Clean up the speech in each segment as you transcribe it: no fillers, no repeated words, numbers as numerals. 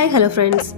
Hi hello friends,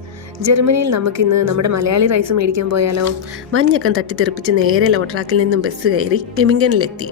ജർമ്മനിയിൽ നമുക്കിന്ന് നമ്മുടെ മലയാളി റൈസ് മേടിക്കാൻ പോയാലോ? മഞ്ഞൊക്കെ തട്ടിത്തെറിപ്പിച്ച് നേരെ ലോട്രാക്കിൽ നിന്നും ബസ് കയറി മെമിംഗനിലെത്തി.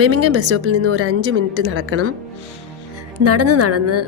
മെമിംഗൻ ബസ് സ്റ്റോപ്പിൽ നിന്ന് ഒരു 5 മിനിറ്റ് നടക്കണം.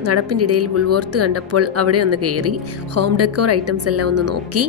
നടപ്പിൻ്റെ ഇടയിൽ വുൾവോർത്ത് കണ്ടപ്പോൾ അവിടെ ഒന്ന് കയറി ഹോം ഡെക്കോർ ഐറ്റംസ് എല്ലാം ഒന്ന് നോക്കി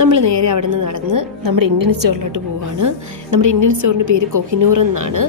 നമ്മൾ നേരെ അവിടെ നിന്ന് നടന്ന് നമ്മുടെ ഇന്ത്യൻ സ്റ്റോറിലോട്ട് പോവുകയാണ്. നമ്മുടെ ഇന്ത്യൻ സ്റ്റോറിൻ്റെ പേര് കൊഹിനൂർ എന്നാണ്.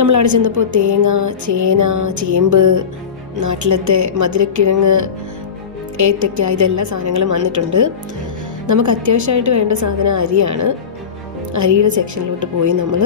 നമ്മളവിടെ ചെന്നപ്പോൾ തേങ്ങ, ചേന, ചേമ്പ്, നാട്ടിലത്തെ മധുരക്കിഴങ്ങ്, ഏത്തക്ക, ഇതെല്ലാ സാധനങ്ങളും വന്നിട്ടുണ്ട്. നമുക്ക് അത്യാവശ്യമായിട്ട് വേണ്ട സാധനം അരിയാണ്. അരിയുടെ സെക്ഷനിലോട്ട് പോയി നമ്മൾ.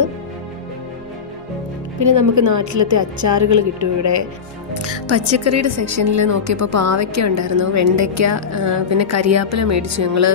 പിന്നെ നമുക്ക് നാട്ടിലത്തെ അച്ചാറുകൾ കിട്ടും ഇവിടെ. പച്ചക്കറിയുടെ സെക്ഷനിൽ നോക്കിയപ്പോൾ പാവയ്ക്ക ഉണ്ടായിരുന്നു, വെണ്ടയ്ക്ക, പിന്നെ കരിയാപ്പില മേടിച്ചു ഞങ്ങൾ.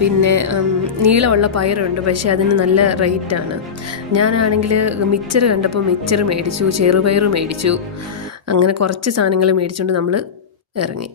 പിന്നെ നീളമുള്ള പയറുണ്ട്, പക്ഷേ അതിന് നല്ല റേറ്റാണ്. ഞാനാണെങ്കിൽ മിച്ചർ കണ്ടപ്പോൾ മിച്ചർ മേടിച്ചു, ചെറുപയർ മേടിച്ചു. അങ്ങനെ കുറച്ച് സാധനങ്ങൾ മേടിച്ചുകൊണ്ട് നമ്മൾ ഇറങ്ങി.